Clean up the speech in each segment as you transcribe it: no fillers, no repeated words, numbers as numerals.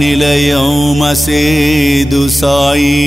నిలయం మసీదు సాయి,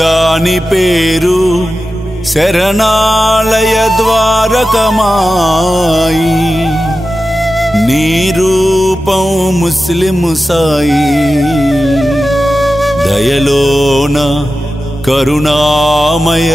దాని పేరు శరణాలయ ద్వారకమాయి. నీ రూపం ముస్లిం సాయి, దయలోన కరుణామయ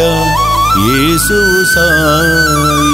యేసు సాయి.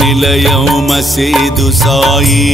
నిలయం మసీదు సాయి,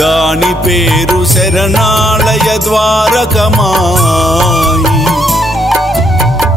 దాని పేరు శరణాలయ ద్వారకమాయి.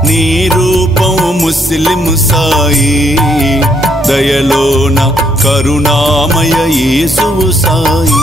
నీ రూపం ముస్లిం సాయి, దయలోన కరుణామయ యేసు సాయి.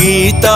గీత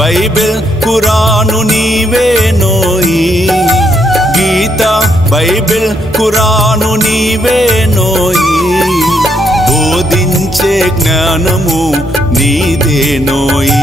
బైబిల్ ఖురాను నీవే నోయి, గీత బైబిల్ ఖురాను నీవే నోయి. బోధించే జ్ఞానము నీదే నోయి,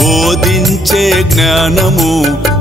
బోధించే జ్ఞానము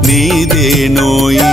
నీదే నోయి.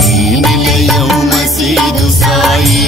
నీ నిలయం మసీదు సాయి,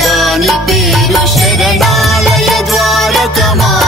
దాని పేరు శరణాలయ ద్వారకమాయి.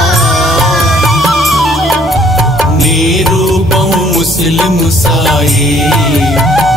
నీ రూపం ముస్లిం సాయి,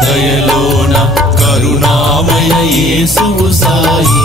దయలోన కరుణామయ యేసు సాయి.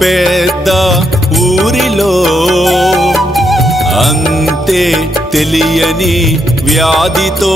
పెద్ద ఊరిలో అంతే తెలియని వ్యాధితో,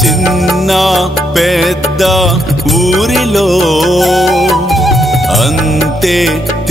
చిన్న పెద్ద ఊరిలో అంతే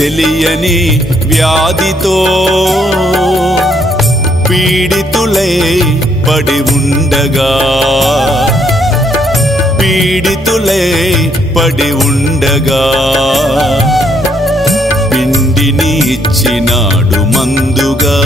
తెలియని వ్యాధితో పీడితులై పడి ఉండగా, పీడితులై పడి ఉండగా పిండిని ఇచ్చినాడు మందుగా,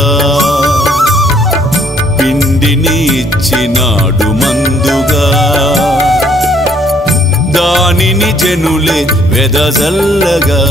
పిండిని ఇచ్చినాడు మందుగా. దానిని జనులే వెదజల్లగా,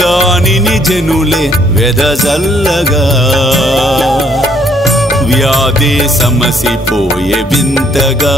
దానిని జనులే వెదజల్లగా. వ్యాధి సమసిపోయే వింతగా,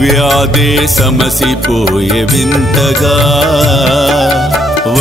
వ్యాధి సమసిపోయే వింతగా.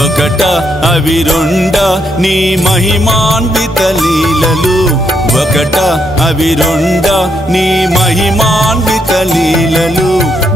ఒకట అవి రెండ నీ మహిమాన్విత లీలలు, ఒకట అవి రెండ నీ మహిమాన్విత లీలలు.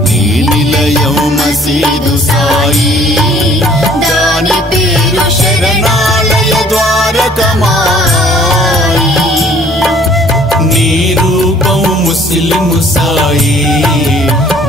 నీ నిలయం మసీదు సాయి, దాని పేరు శరణాలయ ద్వారకమాయి. నీ రూపం ముస్లిం సాయి,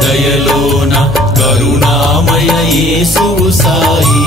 దయలోన కరుణామయ యేసు సాయి.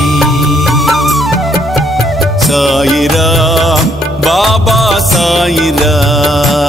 సాయిరాం బాబా సాయిరాం,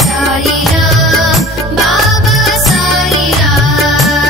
సాయిరాం బాబా సాయిరాం,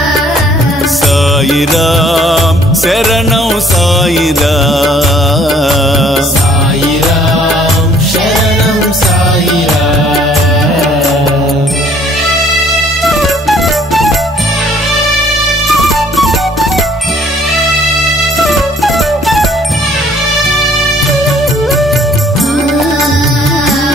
సాయిరాం శరణం సాయిరాం, సాయిరాం శరణం సాయిరాం.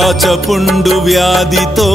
రాచపుండు వ్యాధితో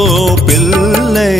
పిల్లై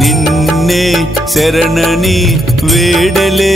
నిన్నే శరణని వేడలే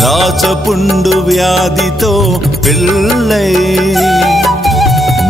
రాచపుండు వ్యాధితో పిల్లై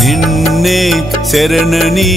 నిన్నే శరణని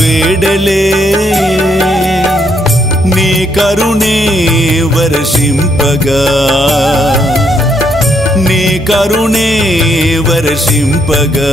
వేడలే నీ కరుణే వర్షింపగా నీ కరుణే వర్షింపగా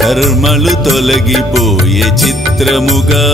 కర్మలు తొలగిపోయే చిత్రముగా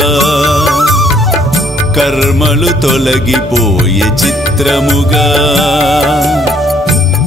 కర్మలు తొలగిపోయే చిత్రముగా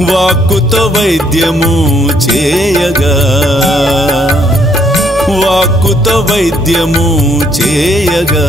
వాక్కుతో వైద్యము చేయగా వాక్కుతో వైద్యము చేయగా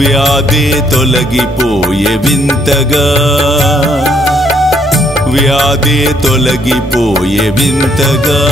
వ్యాధి తొలగిపోయే వింతగా వ్యాధి తొలగిపోయే వింతగా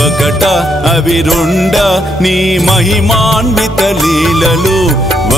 ఒకట అవి రెండ నీ మహిమాన్విత లీలలు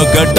ఒకట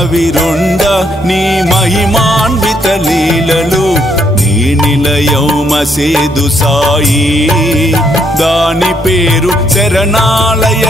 అవి రెండ నీ మహిమాన్విత లీలలు నీ నిలయం మసేదు సాయి దాని పేరు శరణాలయ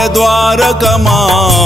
ద్వారకమాయి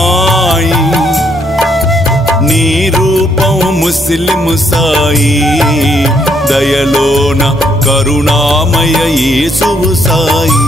నీ రూపం ముస్లిం సాయి దయలోన కరుణామయ యేసువు సాయి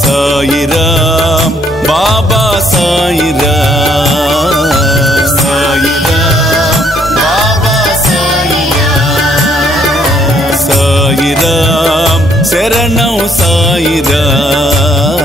సాయిరాం బాబా సాయిరాం సాయిరాం బాబా సాయిరాం సాయిరాం శరణం సాయిరాం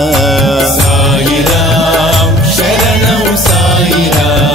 సాయిరాం శరణం సాయిరాం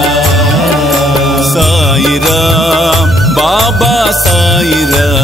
సాయిరాం బాబా సాయిరాం